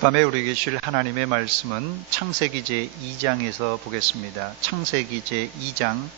밤에 우리에게 주실 하나님의 말씀은 창세기 제2장에서 보겠습니다. 창세기 제2장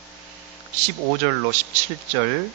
15절로 17절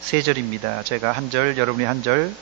세 절입니다. 제가 한 절, 여러분이 한 절,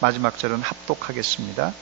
마지막 절은 합독하겠습니다.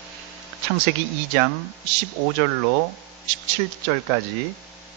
창세기 2장 15절로 17절까지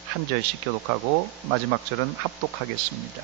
한 절씩 교독하고 마지막 절은 합독하겠습니다.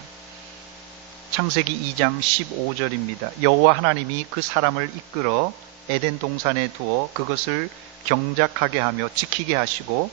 창세기 2장 15절입니다. 여호와 하나님이 그 사람을 이끌어 에덴 동산에 두어 그것을 경작하게 하며 지키게 하시고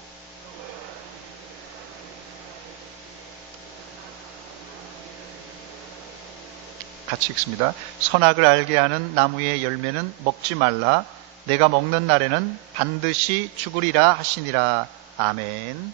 같이 읽습니다. 선악을 알게 하는 나무의 열매는 먹지 말라. 내가 먹는 날에는 반드시 죽으리라 하시니라. 아멘.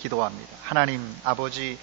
기도합니다. 하나님 아버지,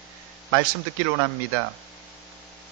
말씀 듣기를 원합니다.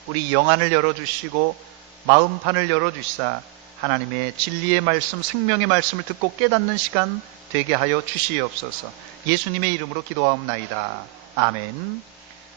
우리 영안을 열어주시고 마음판을 열어주시사 하나님의 진리의 말씀, 생명의 말씀을 듣고 깨닫는 시간 되게 하여 주시옵소서. 예수님의 이름으로 기도하옵나이다. 아멘.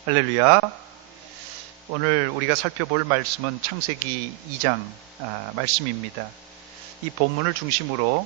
할렐루야. 오늘 우리가 살펴볼 말씀은 창세기 2장 말씀입니다. 이 본문을 중심으로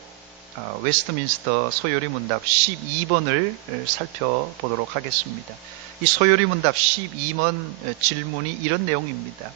웨스트민스터 소요리 문답 12번을 살펴보도록 하겠습니다. 이 소요리 문답 12번 질문이 이런 내용입니다.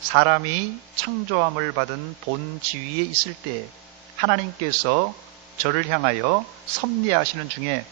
사람이 창조함을 받은 본 지위에 있을 때 하나님께서 저를 향하여 섭리하시는 중에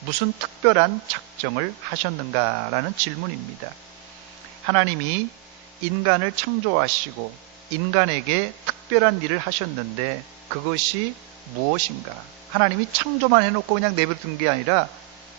무슨 특별한 작정을 하셨는가라는 질문입니다. 하나님이 인간을 창조하시고 인간에게 특별한 일을 하셨는데 그것이 무엇인가? 하나님이 창조만 해놓고 그냥 내버려둔 게 아니라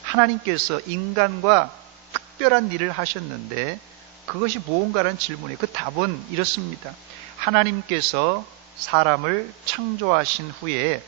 하나님께서 인간과 특별한 일을 하셨는데 그것이 무언가라는 질문에 그 답은 이렇습니다. 하나님께서 사람을 창조하신 후에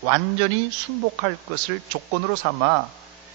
완전히 순복할 것을 조건으로 삼아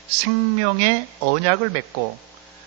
생명의 언약을 맺고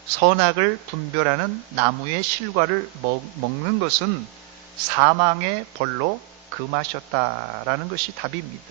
선악을 분별하는 나무의 실과를 먹는 것은 사망의 벌로 금하셨다라는 것이 답입니다.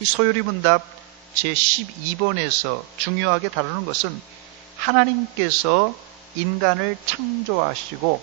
이 소요리 문답 제12번에서 중요하게 다루는 것은 하나님께서 인간을 창조하시고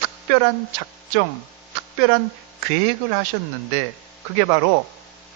특별한 작정, 특별한 계획을 하셨는데 그게 바로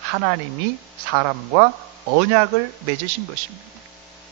하나님이 사람과 언약을 맺으신 것입니다.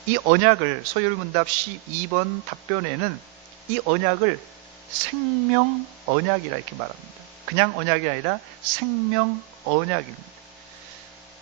이 언약을 소요리 문답 12번 답변에는 이 언약을 생명 언약이라 이렇게 말합니다. 그냥 언약이 아니라 생명 언약입니다.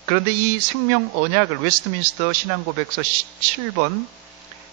그런데 이 생명 언약을 웨스트민스터 신앙고백서 17번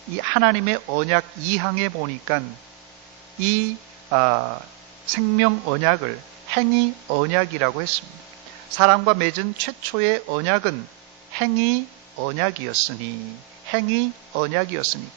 이 하나님의 언약 2항에 보니까 이 생명 언약을 행위 언약이라고 했습니다. 사람과 맺은 최초의 언약은 행위 언약이었으니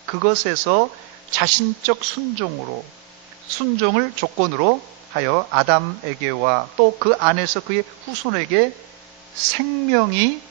그것에서 자신적 순종을 조건으로 하여 아담에게와 또 그 안에서 그의 후손에게 생명이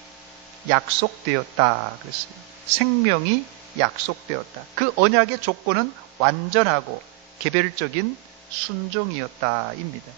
약속되었다 그랬어요. 생명이 약속되었다. 그 언약의 조건은 완전하고 개별적인 순종이었다입니다.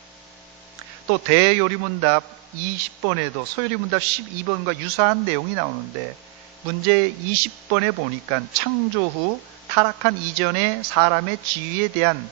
또 대요리문답 20번에도 소요리문답 12번과 유사한 내용이 나오는데 문제 20번에 보니까 창조 후 타락한 이전의 사람의 지위에 대한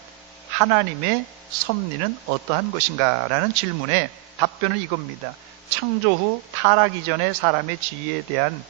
하나님의 섭리는 어떠한 것인가 라는 질문에 답변은 이겁니다. 창조 후 타락 이전의 사람의 지위에 대한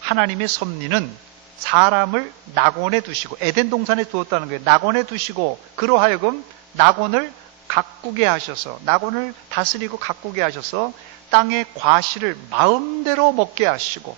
하나님의 섭리는 사람을 낙원에 두시고 에덴 동산에 두었다는 거예요. 낙원에 두시고 그로 하여금 낙원을 가꾸게 하셔서 낙원을 다스리고 가꾸게 하셔서 땅의 과실을 마음대로 먹게 하시고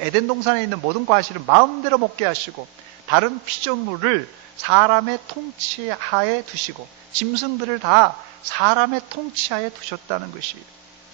에덴 동산에 있는 모든 과실을 마음대로 먹게 하시고 다른 피조물을 사람의 통치하에 두시고 짐승들을 다 사람의 통치하에 두셨다는 것이에요.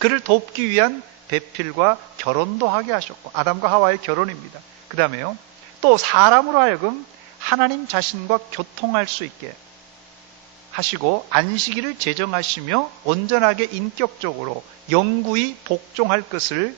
그를 돕기 위한 배필과 결혼도 하게 하셨고 아담과 하와의 결혼입니다. 그 다음에요. 또 사람으로 하여금 하나님 자신과 교통할 수 있게 하시고 안식일을 제정하시며 온전하게 인격적으로 영구히 복종할 것을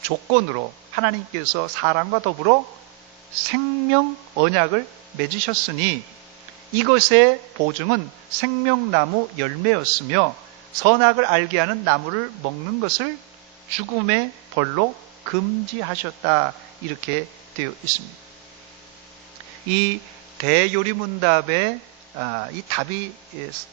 조건으로 하나님께서 사람과 더불어 생명 언약을 맺으셨으니 이것의 보증은 생명나무 열매였으며 선악을 알게 하는 나무를 먹는 것을 죽음의 벌로 금지하셨다 이렇게 되어 있습니다. 이 대요리문답의 이 답이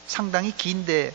상당히 긴데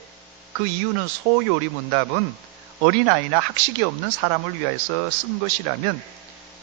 그 이유는 소요리문답은 어린아이나 학식이 없는 사람을 위해서 쓴 것이라면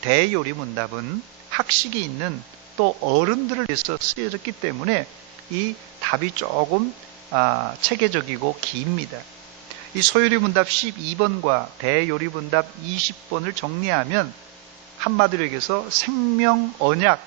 대요리문답은 학식이 있는 또 어른들을 위해서 쓰여졌기 때문에 이 답이 조금 체계적이고 깁니다. 이 소요리문답 12번과 대요리문답 20번을 정리하면 한마디로 얘기해서 생명언약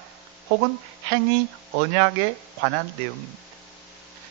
혹은 행위언약에 관한 내용입니다.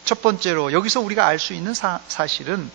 첫 번째로 여기서 우리가 알 수 있는 사실은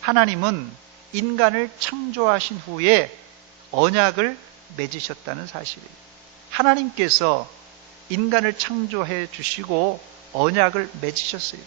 하나님은 인간을 창조하신 후에 언약을 맺으셨다는 사실이에요. 하나님께서 인간을 창조해 주시고 언약을 맺으셨어요.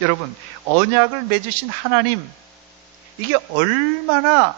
여러분, 언약을 맺으신 하나님, 이게 얼마나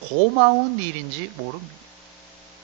고마운 일인지 모릅니다.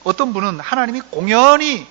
어떤 분은 하나님이 공연히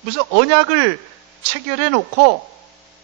무슨 언약을 체결해 놓고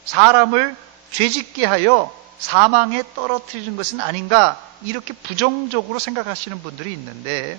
사람을 죄짓게 하여 사망에 떨어뜨리는 것은 아닌가, 이렇게 부정적으로 생각하시는 분들이 있는데,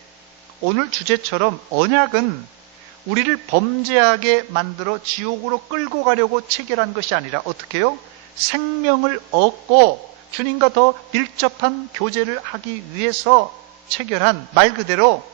오늘 주제처럼 언약은 우리를 범죄하게 만들어 지옥으로 끌고 가려고 체결한 것이 아니라 어떻게 해요? 생명을 얻고 주님과 더 밀접한 교제를 하기 위해서 체결한, 말 그대로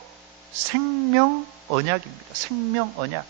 생명 언약입니다. 생명 언약.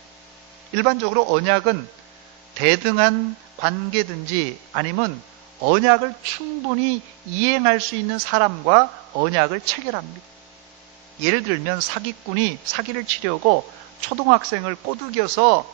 일반적으로 언약은 대등한 관계든지 아니면 언약을 충분히 이행할 수 있는 사람과 언약을 체결합니다. 예를 들면 사기꾼이 사기를 치려고 초등학생을 꼬드겨서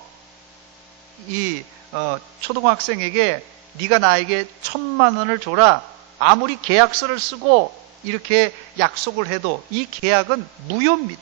초등학생에게 네가 나에게 1,000만 원을 줘라, 아무리 계약서를 쓰고 이렇게 약속을 해도 이 계약은 무효입니다.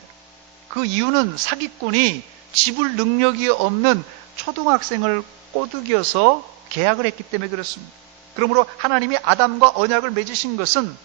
그 이유는 사기꾼이 지불 능력이 없는 초등학생을 꼬드겨서 계약을 했기 때문에 그렇습니다. 그러므로 하나님이 아담과 언약을 맺으신 것은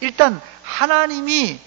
일단 하나님이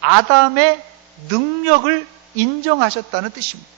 아담의 능력을 인정하셨다는 뜻입니다.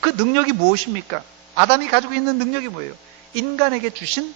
그 능력이 무엇입니까? 아담이 가지고 있는 능력이 뭐예요? 인간에게 주신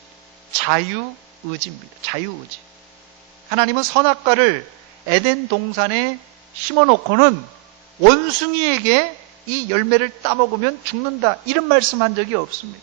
자유의지입니다. 자유의지. 하나님은 선악과를 에덴 동산에 심어놓고는 원숭이에게 이 열매를 따먹으면 죽는다, 이런 말씀한 적이 없습니다.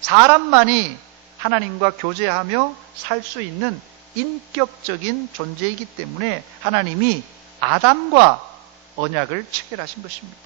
사람만이 하나님과 교제하며 살 수 있는 인격적인 존재이기 때문에 하나님이 아담과 언약을 체결하신 것입니다.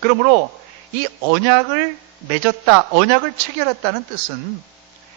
그러므로 이 언약을 맺었다, 언약을 체결했다는 뜻은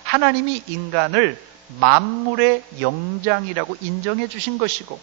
하나님이 인간을 만물의 영장이라고 인정해 주신 것이고,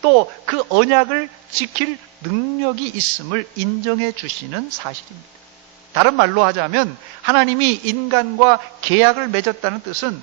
또 그 언약을 지킬 능력이 있음을 인정해 주시는 사실입니다. 다른 말로 하자면 하나님이 인간과 계약을 맺었다는 뜻은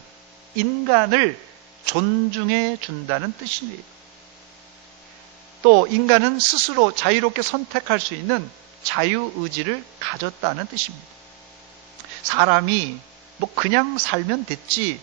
인간을 존중해 준다는 뜻이에요. 또 인간은 스스로 자유롭게 선택할 수 있는 자유의지를 가졌다는 뜻입니다. 사람이 뭐 그냥 살면 됐지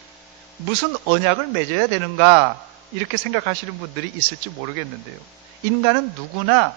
무슨 언약을 맺어야 되는가, 이렇게 생각하시는 분들이 있을지 모르겠는데요. 인간은 누구나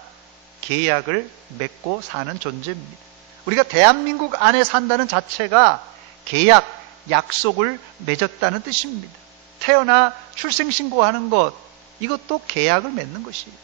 계약을 맺고 사는 존재입니다. 우리가 대한민국 안에 산다는 자체가 계약, 약속을 맺었다는 뜻입니다. 태어나 출생신고하는 것, 이것도 계약을 맺는 것이에요.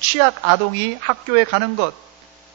취학 아동이 학교에 가는 것,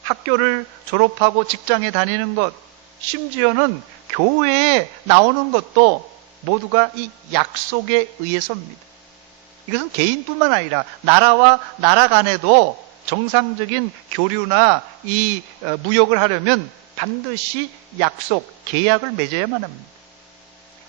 학교를 졸업하고 직장에 다니는 것, 심지어는 교회에 나오는 것도 모두가 이 약속에 의해서입니다. 이것은 개인뿐만 아니라 나라와 나라 간에도 정상적인 교류나 이 무역을 하려면 반드시 약속, 계약을 맺어야만 합니다.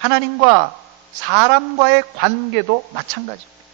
하나님과 사람과의 관계도 마찬가지입니다.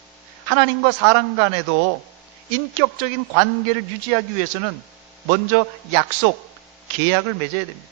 하나님과 사람 간에도 인격적인 관계를 유지하기 위해서는 먼저 약속, 계약을 맺어야 됩니다.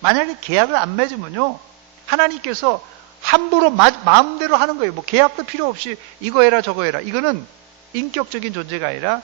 만약에 계약을 안 맺으면요, 하나님께서 함부로 마음대로 하는 거예요. 뭐 계약도 필요 없이 이거 해라 저거 해라. 이거는 인격적인 존재가 아니라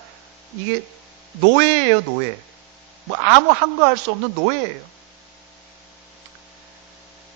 이게 노예예요, 노예. 뭐 아무 한거할 수 없는 노예예요.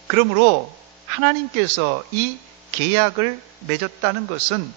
그러므로 하나님께서 이 계약을 맺었다는 것은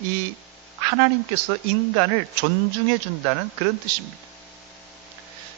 이 하나님께서 인간을 존중해 준다는 그런 뜻입니다.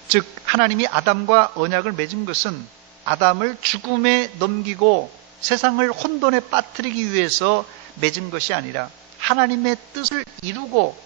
즉 하나님이 아담과 언약을 맺은 것은 아담을 죽음에 넘기고 세상을 혼돈에 빠뜨리기 위해서 맺은 것이 아니라 하나님의 뜻을 이루고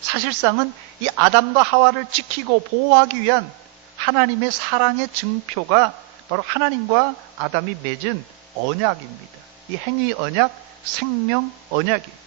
사실상은 이 아담과 하와를 지키고 보호하기 위한 하나님의 사랑의 증표가 바로 하나님과 아담이 맺은 언약입니다. 이 행위 언약, 생명 언약이에요.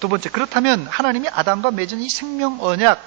두 번째, 그렇다면 하나님이 아담과 맺은 이 생명 언약,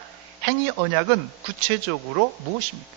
행위 언약은 구체적으로 무엇입니까?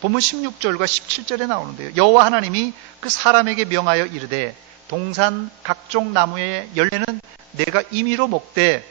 본문 16절과 17절에 나오는데요. 여호와 하나님이 그 사람에게 명하여 이르되 동산 각종 나무의 열매는 내가 임의로 먹되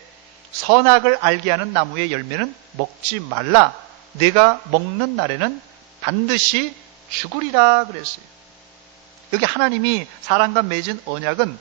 선악을 알게 하는 나무의 열매는 먹지 말라. 내가 먹는 날에는 반드시 죽으리라 그랬어요. 여기 하나님이 사람과 맺은 언약은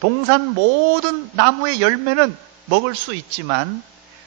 동산 모든 나무의 열매는 먹을 수 있지만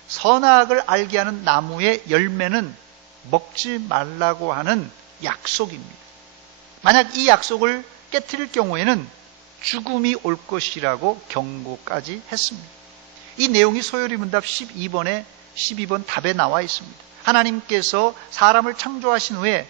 선악을 알게 하는 나무의 열매는 먹지 말라고 하는 약속입니다. 만약 이 약속을 깨트릴 경우에는 죽음이 올 것이라고 경고까지 했습니다. 이 내용이 소요리 문답 12번 답에 나와 있습니다. 하나님께서 사람을 창조하신 후에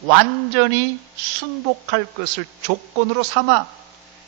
완전히 순복할 것을 조건으로 삼아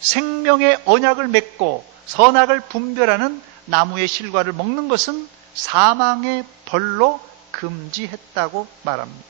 생명의 언약을 맺고 선악을 분별하는 나무의 실과를 먹는 것은 사망의 벌로 금지했다고 말합니다.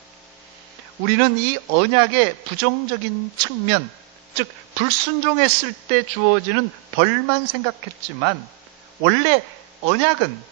우리는 이 언약의 부정적인 측면, 즉 불순종했을 때 주어지는 벌만 생각했지만 원래 언약은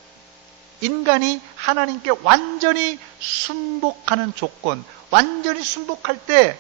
인간이 하나님께 완전히 순복하는 조건, 완전히 순복할 때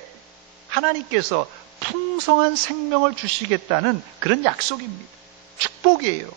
하나님께서 풍성한 생명을 주시겠다는 그런 약속입니다. 축복이에요.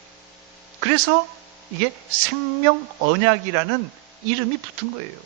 그래서 이게 생명 언약이라는 이름이 붙은 거예요.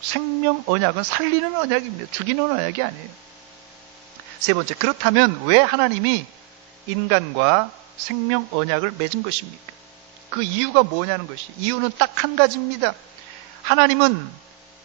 생명 언약은 살리는 언약입니다. 죽이는 언약이 아니에요. 세 번째, 그렇다면 왜 하나님이 인간과 생명 언약을 맺은 것입니까? 그 이유가 뭐냐는 것이, 이유는 딱 한 가지입니다. 하나님은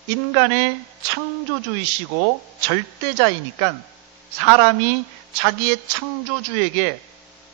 인간의 창조주이시고 절대자이니까 사람이 자기의 창조주에게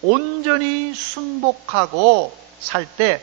온전히 순복하고 살 때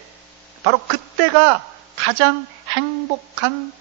바로 그때가 가장 행복한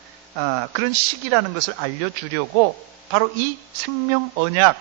그런 시기라는 것을 알려주려고 바로 이 생명 언약,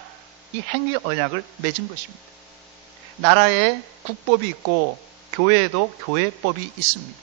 이 행위 언약을 맺은 것입니다. 나라에 국법이 있고 교회에도 교회법이 있습니다.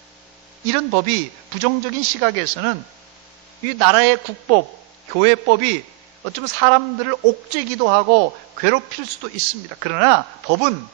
이런 법이 부정적인 시각에서는 이 나라의 국법, 교회법이 어쩌면 사람들을 옥죄기도 하고 괴롭힐 수도 있습니다. 그러나 법은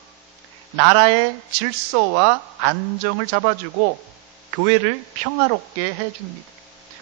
나라의 질서와 안정을 잡아주고 교회를 평화롭게 해줍니다.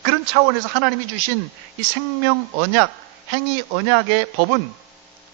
그런 차원에서 하나님이 주신 이 생명 언약, 행위 언약의 법은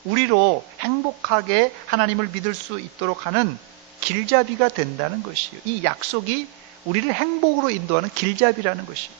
우리로 행복하게 하나님을 믿을 수 있도록 하는 길잡이가 된다는 것이에요. 이 약속이 우리를 행복으로 인도하는 길잡이라는 것이에요.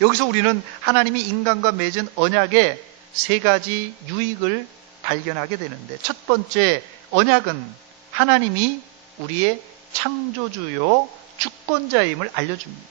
여기서 우리는 하나님이 인간과 맺은 언약의 세 가지 유익을 발견하게 되는데, 첫 번째, 언약은 하나님이 우리의 창조주요 주권자임을 알려줍니다.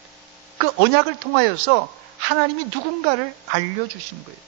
그 언약을 통하여서 하나님이 누군가를 알려주신 거예요.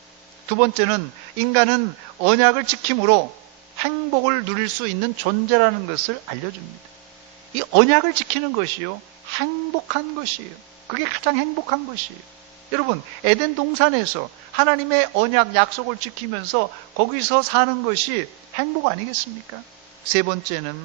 두 번째는 인간은 언약을 지킴으로 행복을 누릴 수 있는 존재라는 것을 알려줍니다. 이 언약을 지키는 것이요, 행복한 것이에요. 그게 가장 행복한 것이에요. 여러분, 에덴 동산에서 하나님의 언약, 약속을 지키면서 거기서 사는 것이 행복 아니겠습니까? 세 번째는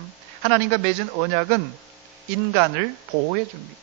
하나님과 맺은 언약은 인간을 보호해 줍니다.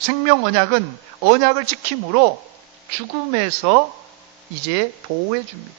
생명 언약은 언약을 지킴으로 죽음에서 이제 보호해 줍니다.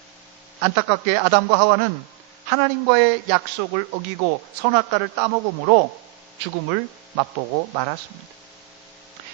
안타깝게 아담과 하와는 하나님과의 약속을 어기고 선악과를 따먹음으로 죽음을 맛보고 말았습니다.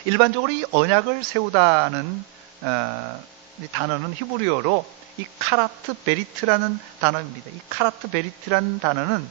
일반적으로 이 언약을 세우다는 이 단어는 히브리어로 이 카라트 베리트라는 단어입니다. 이 카라트 베리트라는 단어는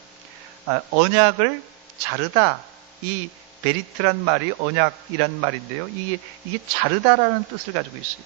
언약을 자르다, 이 베리트란 말이 언약이란 말인데요. 이게 자르다라는 뜻을 가지고 있어요.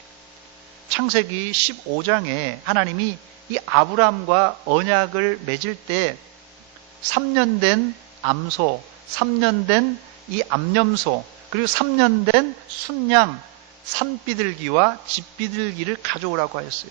창세기 15장에 하나님이 이 아브람과 언약을 맺을 때 3년 된 암소, 3년 된 이 암염소, 그리고 3년 된 순양, 산비둘기와 집비둘기를 가져오라고 하였어요.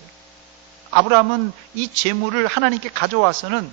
아브람은 이 제물을 하나님께 가져와서는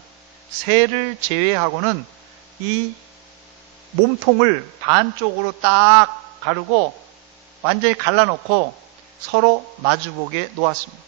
새를 제외하고는 이 몸통을 반쪽으로 딱 가르고 완전히 갈라놓고 서로 마주보게 놓았습니다.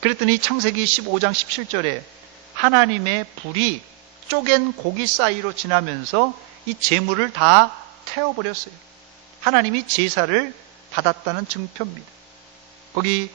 그랬더니 창세기 15장 17절에 하나님의 불이 쪼갠 고기 사이로 지나면서 이 제물을 다 태워버렸어요. 하나님이 제사를 받았다는 증표입니다. 거기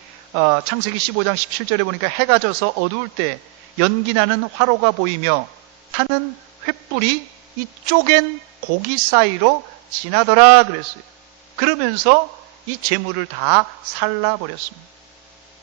창세기 15장 17절에 보니까 해가 져서 어두울 때 연기 나는 화로가 보이며 타는 횃불이 이 쪼갠 고기 사이로 지나더라 그랬어요. 그러면서 이 재물을 다 살라버렸습니다.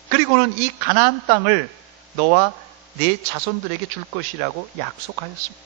그리고는 이 가나안 땅을 너와 내 자손들에게 줄 것이라고 약속하였습니다.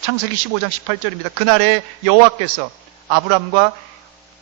창세기 15장 18절입니다. 그날에 여호와께서 아브람과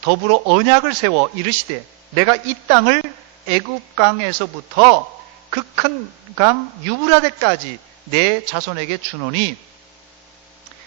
더불어 언약을 세워 이르시되 내가 이 땅을 애굽 강에서부터 그 큰 강 유브라데까지 내 자손에게 주노니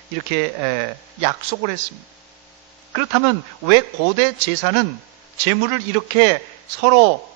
이렇게 약속을 했습니다. 그렇다면 왜 고대 제사는 제물을 이렇게 서로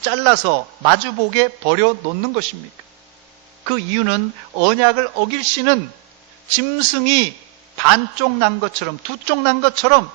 잘라서 마주보게 버려 놓는 것입니까? 그 이유는 언약을 어길 시는 짐승이 반쪽 난 것처럼 두 쪽 난 것처럼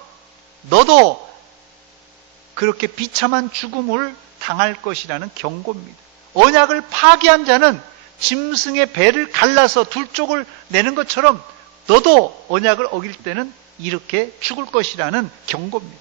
너도 그렇게 비참한 죽음을 당할 것이라는 경고입니다. 언약을 파기한 자는 짐승의 배를 갈라서 둘 쪽을 내는 것처럼 너도 언약을 어길 때는 이렇게 죽을 것이라는 경고입니다.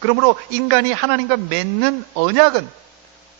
그러므로 인간이 하나님과 맺는 언약은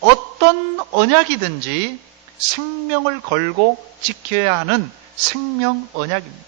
어떤 언약이든지 생명을 걸고 지켜야 하는 생명 언약입니다.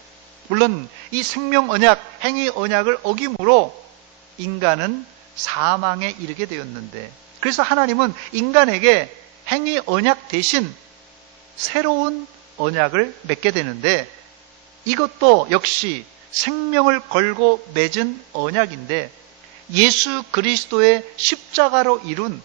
물론 이 생명 언약, 행위 언약을 어김으로 인간은 사망에 이르게 되었는데, 그래서 하나님은 인간에게 행위 언약 대신 새로운 언약을 맺게 되는데, 이것도 역시 생명을 걸고 맺은 언약인데 예수 그리스도의 십자가로 이룬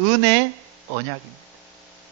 은혜 언약입니다.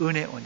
은혜 언약.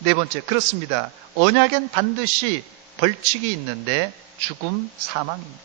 네 번째, 그렇습니다. 언약엔 반드시 벌칙이 있는데 죽음, 사망입니다.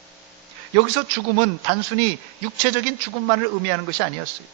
여기서 죽음은 단순히 육체적인 죽음만을 의미하는 것이 아니었어요.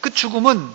그 죽음은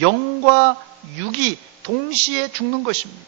영과 육이 동시에 죽는 것입니다.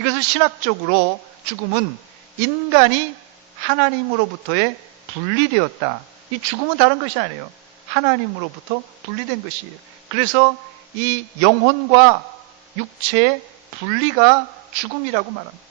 이것을 신학적으로 죽음은 인간이 하나님으로부터의 분리되었다. 이 죽음은 다른 것이 아니에요. 하나님으로부터 분리된 것이에요. 그래서 이 영혼과 육체의 분리가 죽음이라고 말합니다.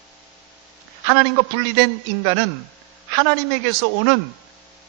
하나님과 분리된 인간은 하나님에게서 오는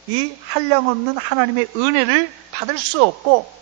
이 한량없는 하나님의 은혜를 받을 수 없고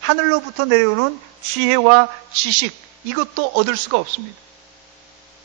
하늘로부터 내려오는 지혜와 지식, 이것도 얻을 수가 없습니다.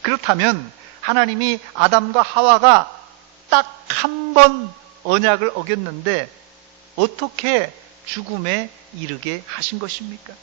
그렇다면 하나님이 아담과 하와가 딱 한 번 언약을 어겼는데 어떻게 죽음에 이르게 하신 것입니까?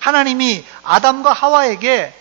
하나님이 아담과 하와에게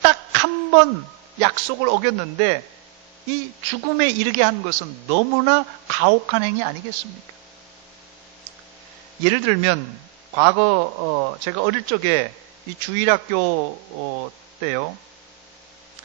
딱 한 번 약속을 어겼는데 이 죽음에 이르게 한 것은 너무나 가혹한 행위 아니겠습니까? 예를 들면 과거 제가 어릴 적에 이 주일학교 때요,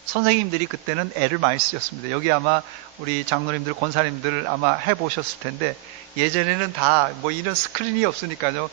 선생님들이 그때는 애를 많이 쓰셨습니다. 여기 아마 우리 장로님들, 권사님들 아마 해보셨을 텐데, 예전에는 다 뭐 이런 스크린이 없으니까요,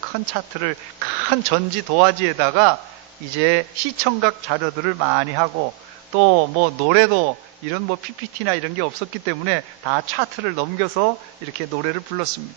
큰 차트를 큰 전지 도화지에다가 이제 시청각 자료들을 많이 하고, 또 뭐 노래도 이런 뭐 PPT나 이런 게 없었기 때문에 다 차트를 넘겨서 이렇게 노래를 불렀습니다.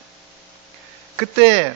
그때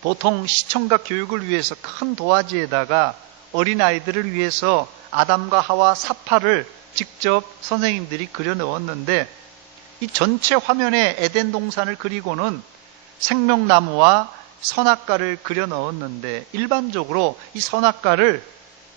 보통 시청각 교육을 위해서 큰 도화지에다가 어린아이들을 위해서 아담과 하와 사파를 직접 선생님들이 그려 넣었는데, 이 전체 화면에 에덴 동산을 그리고는 생명나무와 선악과를 그려 넣었는데, 일반적으로 이 선악과를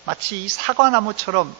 마치 이 사과나무처럼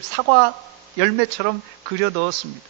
사과 열매처럼 그려 넣었습니다.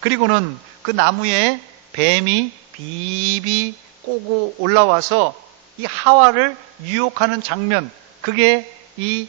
그리고는 그 나무에 뱀이 비비 꼬고 올라와서 이 하와를 유혹하는 장면, 그게 이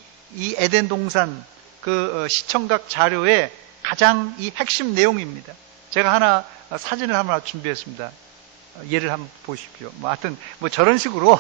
에덴 동산 그 시청각 자료의 가장 이 핵심 내용입니다. 제가 사진을 하나 준비했습니다. 예를 한번 보십시오. 하여튼 저런 식으로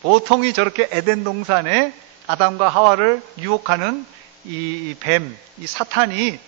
보통이 저렇게 에덴 동산에 아담과 하와를 유혹하는 이 뱀, 이 사탄이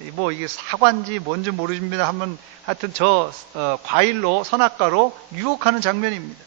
이게 사과인지 뭔지 모르겠습니다. 하면 하여튼 과일로, 선악과로 유혹하는 장면입니다.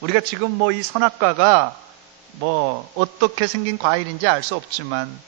우리가 지금 이 선악과가 어떻게 생긴 과일인지 알 수 없지만,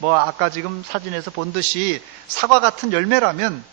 아까 지금 사진에서 본 듯이 사과 같은 열매라면,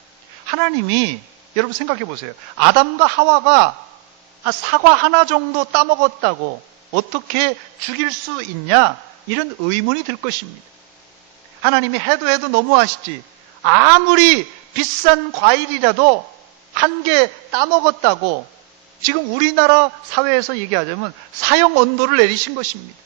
하나님이, 여러분 생각해 보세요. 아담과 하와가 사과 하나 정도 따먹었다고 어떻게 죽일 수 있냐? 이런 의문이 들 것입니다. 하나님이 해도 너무하시지. 아무리 비싼 과일이라도 한 개 따먹었다고 지금 우리나라 사회에서 얘기하자면 사형 언도를 내리신 것입니다.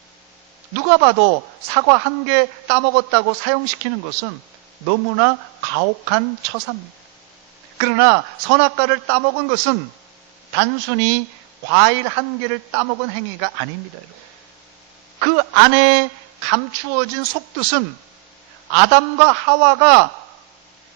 누가 봐도 사과 한 개 따먹었다고 사형시키는 것은 너무나 가혹한 처사입니다. 그러나 선악과를 따먹은 것은 단순히 과일 한 개를 따먹은 행위가 아닙니다. 여러분. 그 안에 감추어진 속뜻은 아담과 하와가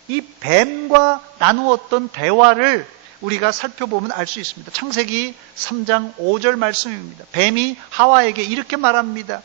이 뱀과 나누었던 대화를 우리가 살펴보면 알 수 있습니다. 창세기 3장 5절 말씀입니다. 뱀이 하와에게 이렇게 말합니다.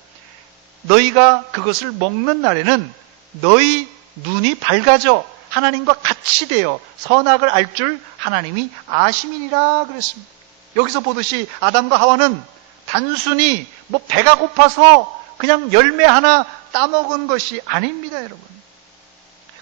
너희가 그것을 먹는 날에는 너희 눈이 밝아져 하나님과 같이 되어 선악을 알 줄 하나님이 아심이니라 그랬습니다. 여기서 보듯이 아담과 하와는 단순히 배가 고파서 그냥 열매 하나 따먹은 것이 아닙니다, 여러분.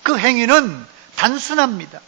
그 행위는 단순합니다.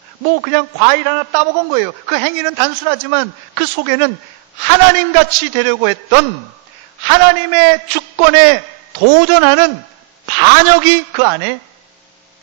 그냥 과일 하나 따먹은 거예요. 그 행위는 단순하지만 그 속에는 하나님같이 되려고 했던 하나님의 주권에 도전하는 반역이 그 안에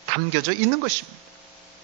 담겨져 있는 것입니다.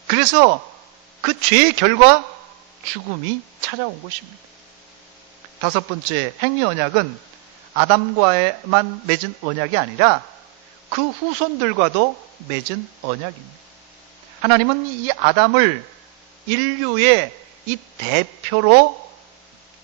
그래서 그 죄의 결과 죽음이 찾아온 것입니다. 다섯 번째, 행위 언약은 아담과만 맺은 언약이 아니라 그 후손들과도 맺은 언약입니다. 하나님은 이 아담을 인류의 이 대표로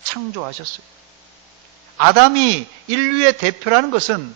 창조하셨어요. 아담이 인류의 대표라는 것은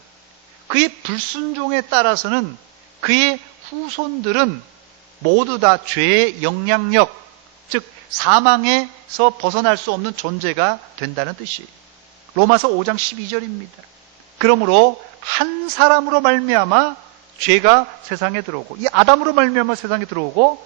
그의 불순종에 따라서는 그의 후손들은 모두 다 죄의 영향력, 즉 사망에서 벗어날 수 없는 존재가 된다는 뜻이에요. 로마서 5장 12절입니다. 그러므로 한 사람으로 말미암아 죄가 세상에 들어오고, 이 아담으로 말미암아 세상에 들어오고,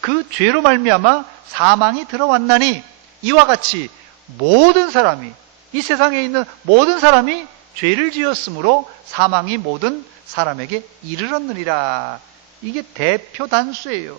그 죄로 말미암아 사망이 들어왔나니 이와 같이 모든 사람이, 이 세상에 있는 모든 사람이 죄를 지었으므로 사망이 모든 사람에게 이르렀느니라. 이게 대표 단수예요.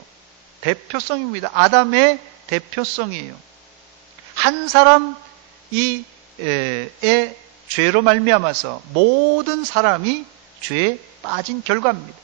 대표성입니다. 아담의 대표성이에요. 한 사람 의 죄로 말미암아서 모든 사람이 죄에 빠진 결과입니다.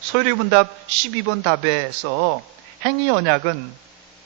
소요리분답 12번 답에서 행위 언약은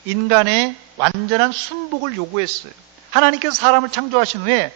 인간의 완전한 순복을 요구했어요. 하나님께서 사람을 창조하신 후에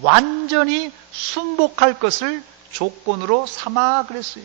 완전히 순복할 것을 조건으로 삼아 그랬어요.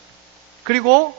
그리고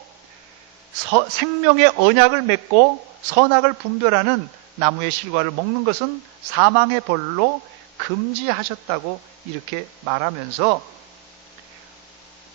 생명의 언약을 맺고 선악을 분별하는 나무의 실과를 먹는 것은 사망의 벌로 금지하셨다고 이렇게 말하면서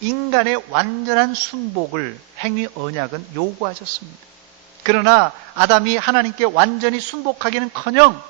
인간의 완전한 순복을 행위 언약은 요구하셨습니다. 그러나 아담이 하나님께 완전히 순복하기는커녕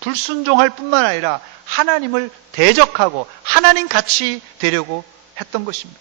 불순종할 뿐만 아니라 하나님을 대적하고 하나님 같이 되려고 했던 것입니다.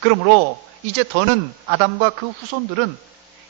그러므로 이제 더는 아담과 그 후손들은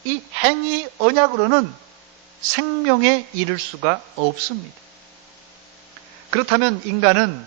이 행위 언약으로는 생명에 이를 수가 없습니다. 그렇다면 인간은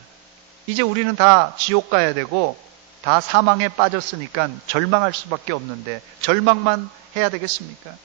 이제 우리는 다 지옥 가야 되고 다 사망에 빠졌으니까 절망할 수밖에 없는데 절망만 해야 되겠습니까?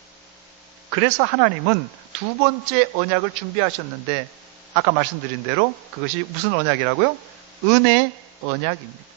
그래서 하나님은 두 번째 언약을 준비하셨는데 아까 말씀드린 대로 그것이 무슨 언약이라고요? 은혜 언약입니다.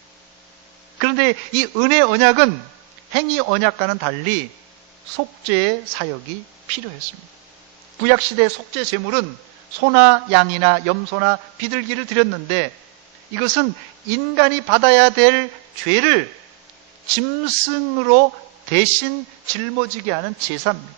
그런데 이 은혜 언약은 행위 언약과는 달리 속죄의 사역이 필요했습니다. 구약시대의 속죄 제물은 소나 양이나 염소나 비둘기를 드렸는데 이것은 인간이 받아야 될 죄를 짐승으로 대신 짊어지게 하는 제사입니다.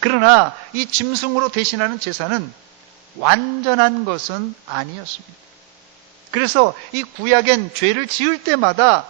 그러나 이 짐승으로 대신하는 제사는 완전한 것은 아니었습니다. 그래서 이 구약엔 죄를 지을 때마다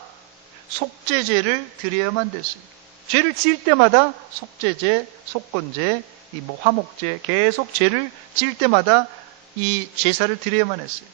속죄제를 드려야만 됐어요. 죄를 지을 때마다 속죄제, 속건제, 화목제, 계속 죄를 지을 때마다 이 제사를 드려야만 했어요.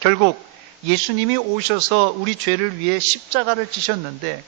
결국 예수님이 오셔서 우리 죄를 위해 십자가를 지셨는데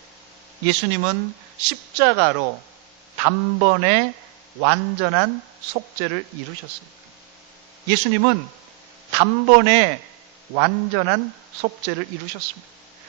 예수님은 십자가로 단번에 완전한 속죄를 이루셨어요. 예수님은 단번에 완전한 속죄를 이루셨습니다.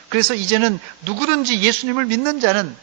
그래서 이제는 누구든지 예수님을 믿는 자는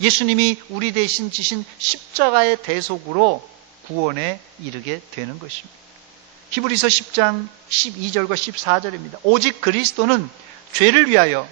예수님이 우리 대신 지신 십자가의 대속으로 구원에 이르게 되는 것입니다. 히브리서 10장 12절과 14절입니다. 오직 그리스도는 죄를 위하여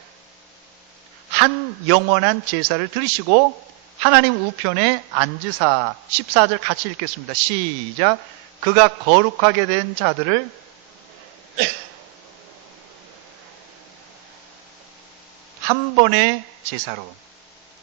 한 영원한 제사를 드리시고 하나님 우편에 앉으사 14절 같이 읽겠습니다. 시작. 그가 거룩하게 된 자들을 한 번의 제사로,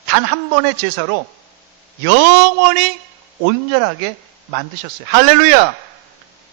단 한 번의 제사로 영원히 온전하게 만드셨어요. 할렐루야!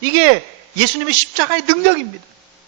이게 예수님의 십자가의 능력입니다.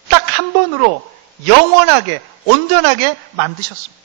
딱 한 번으로 영원하게 온전하게 만드셨습니다.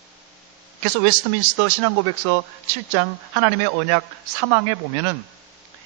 그래서 웨스트민스터 신앙고백서 7장 하나님의 언약 3항에 보면은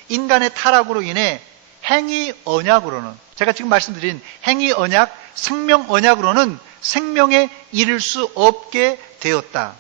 인간의 타락으로 인해 행위 언약으로는, 제가 지금 말씀드린 행위 언약, 생명 언약으로는 생명에 이를 수 없게 되었다.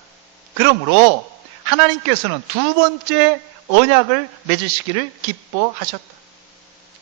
그러므로 하나님께서는 두 번째 언약을 맺으시기를 기뻐하셨다.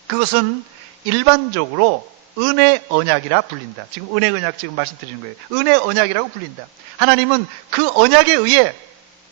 그것은 일반적으로 은혜 언약이라 불린다. 지금 은혜 언약 지금 말씀드리는 거예요. 은혜 언약이라고 불린다. 하나님은 그 언약에 의해,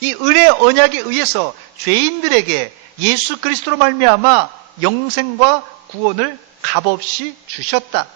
이 은혜 언약에 의해서 죄인들에게 예수 그리스도로 말미암아 영생과 구원을 값없이 주셨다.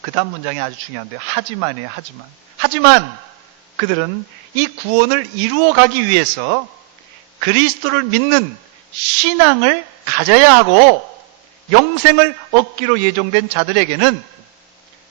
그 다음 문장이 아주 중요한데요. 하지만이에요. 하지만 그들은 이 구원을 이루어가기 위해서 그리스도를 믿는 신앙을 가져야 하고, 영생을 얻기로 예정된 자들에게는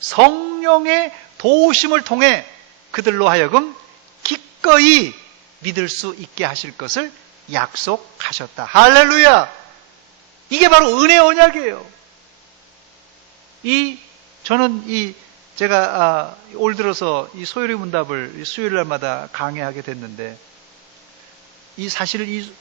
성령의 도우심을 통해 그들로 하여금 기꺼이 믿을 수 있게 하실 것을 약속하셨다. 할렐루야! 이게 바로 은혜 언약이에요. 저는 제가 올 들어서 이 소요리 문답을 수요일 날마다 강의하게 됐는데, 사실 이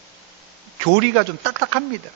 교리가 좀 딱딱합니다.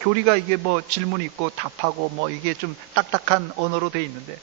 교리가 이게 질문이 있고 답하고 이게 좀 딱딱한 언어로 되어 있는데,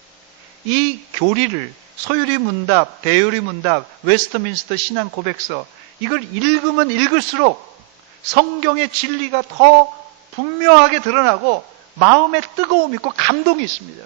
이 교리를 소요리 문답, 대요리 문답, 웨스트민스터 신앙 고백서, 이걸 읽으면 읽을수록 성경의 진리가 더 분명하게 드러나고 마음에 뜨거움이 있고 감동이 있습니다.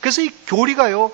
그래서 이 교리가요,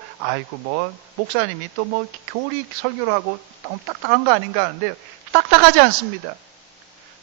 목사님이 또 교리 설교를 하고 너무 딱딱한 거 아닌가 하는데, 딱딱하지 않습니다.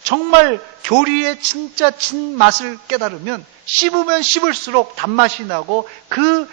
정말 교리의 진짜 진맛을 깨달으면 씹으면 씹을수록 단맛이 나고, 그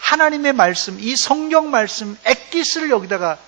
하나님의 말씀, 이 성경 말씀 엑기스를 여기다가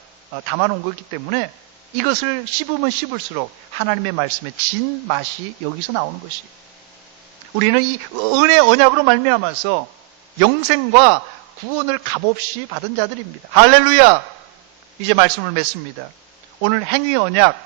담아놓은 거기 때문에 이것을 씹으면 씹을수록 하나님의 말씀의 진맛이 여기서 나오는 것이에요. 우리는 이 은혜 언약으로 말미암아서 영생과 구원을 값없이 받은 자들입니다. 할렐루야! 이제 말씀을 맺습니다. 오늘 행위 언약,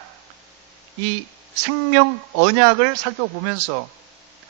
이 생명 언약을 살펴보면서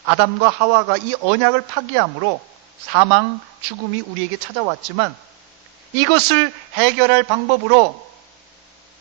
아담과 하와가 이 언약을 파기함으로 사망, 죽음이 우리에게 찾아왔지만, 이것을 해결할 방법으로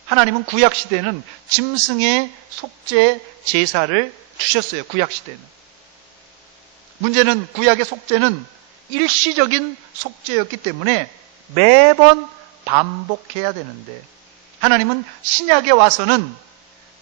하나님은 구약시대는 짐승의 속죄 제사를 주셨어요. 구약시대는. 문제는 구약의 속죄는 일시적인 속죄였기 때문에 매번 반복해야 되는데, 하나님은 신약에 와서는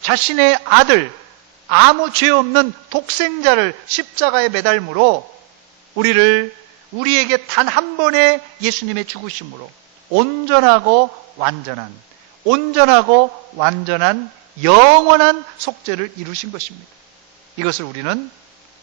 자신의 아들, 아무 죄 없는 독생자를 십자가에 매달므로 우리에게 단 한 번의 예수님의 죽으심으로 온전하고 완전한 영원한 속죄를 이루신 것입니다. 이것을 우리는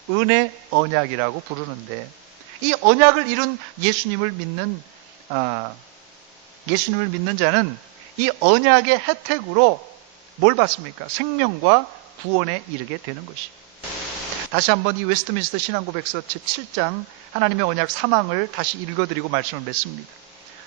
은혜 언약이라고 부르는데, 이 언약을 이룬 예수님을 믿는 자는 이 언약의 혜택으로 뭘 받습니까? 생명과 구원에 이르게 되는 것이에요. 다시 한번 이 웨스트민스터 신앙고백서 제7장 하나님의 언약 3항을 다시 읽어드리고 말씀을 맺습니다.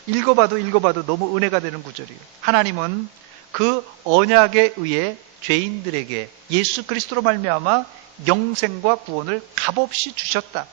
읽어봐도 너무 은혜가 되는 구절이에요. 하나님은 그 언약에 의해 죄인들에게 예수 그리스도로 말미암아 영생과 구원을 값없이 주셨다.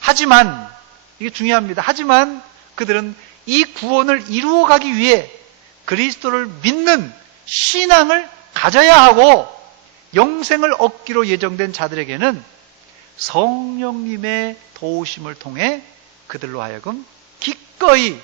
하지만, 이게 중요합니다. 하지만 그들은 이 구원을 이루어가기 위해 그리스도를 믿는 신앙을 가져야 하고, 영생을 얻기로 예정된 자들에게는 성령님의 도우심을 통해 그들로 하여금 기꺼이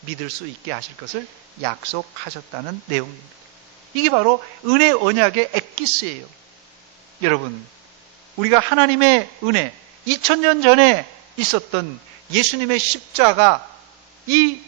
믿을 수 있게 하실 것을 약속하셨다는 내용입니다. 이게 바로 은혜 언약의 엑기스예요. 여러분, 우리가 하나님의 은혜, 2000년 전에 있었던 예수님의 십자가, 이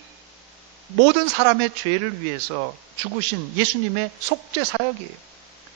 모든 사람의 죄를 위해서 죽으신 예수님의 속죄 사역이에요.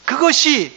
그것이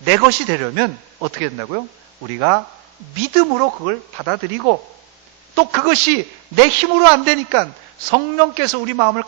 내 것이 되려면 어떻게 된다고요? 우리가 믿음으로 그걸 받아들이고, 또 그것이 내 힘으로 안 되니까 성령께서 우리 마음을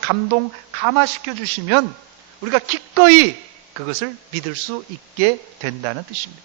감화시켜 주시면 우리가 기꺼이 그것을 믿을 수 있게 된다는 뜻입니다.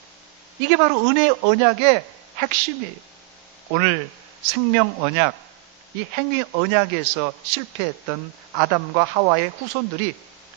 이게 바로 은혜 언약의 핵심이에요. 오늘 생명 언약, 이 행위 언약에서 실패했던 아담과 하와의 후손들이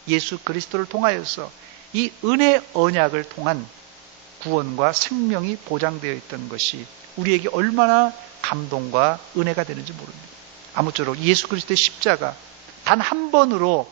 예수 그리스도를 통하여서 이 은혜 언약을 통한 구원과 생명이 보장되어 있던 것이 우리에게 얼마나 감동과 은혜가 되는지 모릅니다. 아무쪼록 예수 그리스도의 십자가 단 한 번으로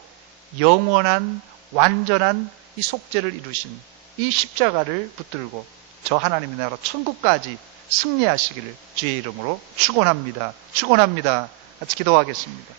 영원한 완전한 이 속죄를 이루신 이 십자가를 붙들고 저 하나님의 나라 천국까지 승리하시기를 주의 이름으로 축원합니다. 축원합니다. 같이 기도하겠습니다.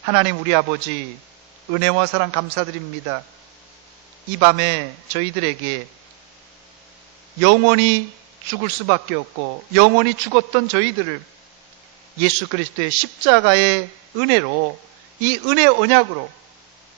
하나님 우리 아버지 은혜와 사랑 감사드립니다. 이 밤에 저희들에게 영원히 죽을 수밖에 없고 영원히 죽었던 저희들을 예수 그리스도의 십자가의 은혜로 이 은혜 언약으로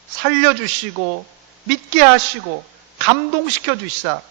살려주시고 믿게 하시고 감동시켜 주시사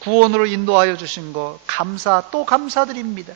구원으로 인도하여 주신 것 감사 또 감사드립니다.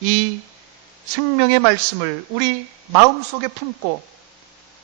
이 생명의 말씀을 우리 마음속에 품고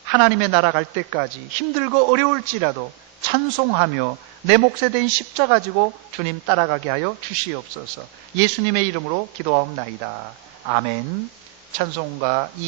하나님의 나라 갈 때까지 힘들고 어려울지라도 찬송하며 내 몫에 대인 십자가 가지고 주님 따라가게 하여 주시옵소서. 예수님의 이름으로 기도하옵나이다. 아멘. 찬송가